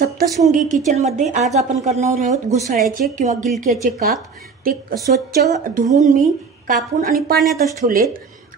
सप्तशृंगी किचनमध्ये आज आपण करणार आहोत घोसाळ्याचे किंवा गिलक्याचे काप। ते स्वच्छ धुवून मी कापून आणि पाण्यातच ठेवलेत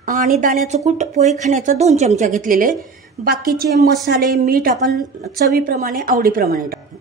आणि दाण्याचं कूट पोहे खाण्याचा 2 चमचा घेतलेले। बाकीचे मसाले मीठ आपण चवीप्रमाणे आवडीप्रमाणे टाकू।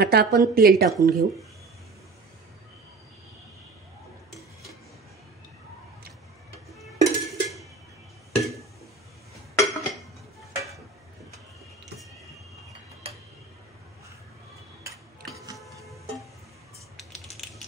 आता आपण तेल टाकून घेऊ।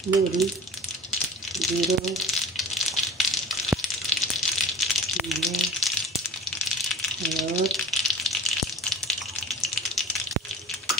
मोहरी, जिरं, हळद,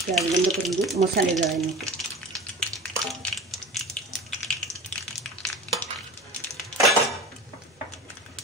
गॅस बंद करून घेऊ। मसाले जळायला नको।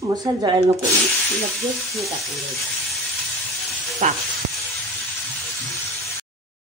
मसाला जळायला नको, लगेच हे टाकून घ्यायचं काप।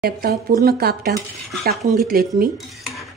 आता पूर्ण काप टाकून घेतलेत मी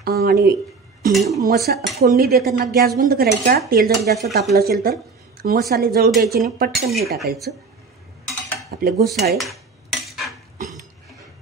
आणि फोडणी देताना गॅस बंद करायचा। तेल जर जास्त तापलं असेल तर मसाले जळू द्यायचे नाही, पटकन हे टाकायचं आपले घोसाळे।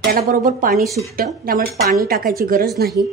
त्याला बरोबर पाणी सुटतं, त्यामुळे पाणी टाकायची गरज नाही।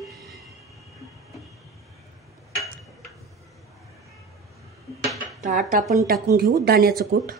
तर आता आपण टाकून घेऊ दाण्याचं कूट।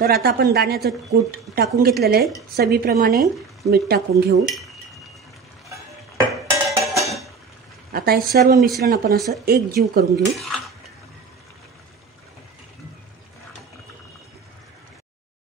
तर आता आपण दाण्याचं कूट टाकून घेतलेलं आहे। चवीप्रमाणे मीठ टाकून घेऊ। आता हे सर्व मिश्रण आपण असं एकजीव करून घेऊ।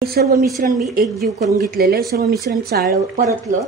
हे सर्व मिश्रण मी एकजीव करून घेतलेलं आहे। सर्व मिश्रण चाळलं, परतलं।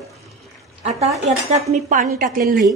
आता याच्यात मी पाणी टाकलेलं नाही,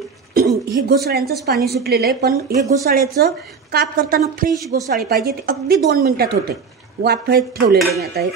हे घोसाळ्यांचंच पाणी सुटलेलं आहे। पण हे घोसाळ्याचं काप करताना फ्रेश घोसाळे पाहिजे, ते अगदी 2 मिनिटात होते। वाफेत ठेवलेले मी आता हे।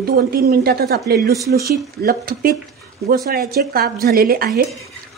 दोन 3 मिनिटातच आपले लुसलुशीत लपथपीत घोसाळ्याचे काप झालेले आहेत,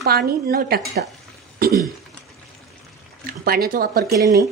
पाणी न टाकता। पाण्याचा वापर केला नाही।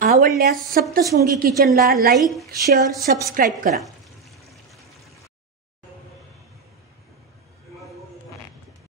आवडल्यास सप्तशृंगी किचनला लाईक, शेअर, सबस्क्राईब करा।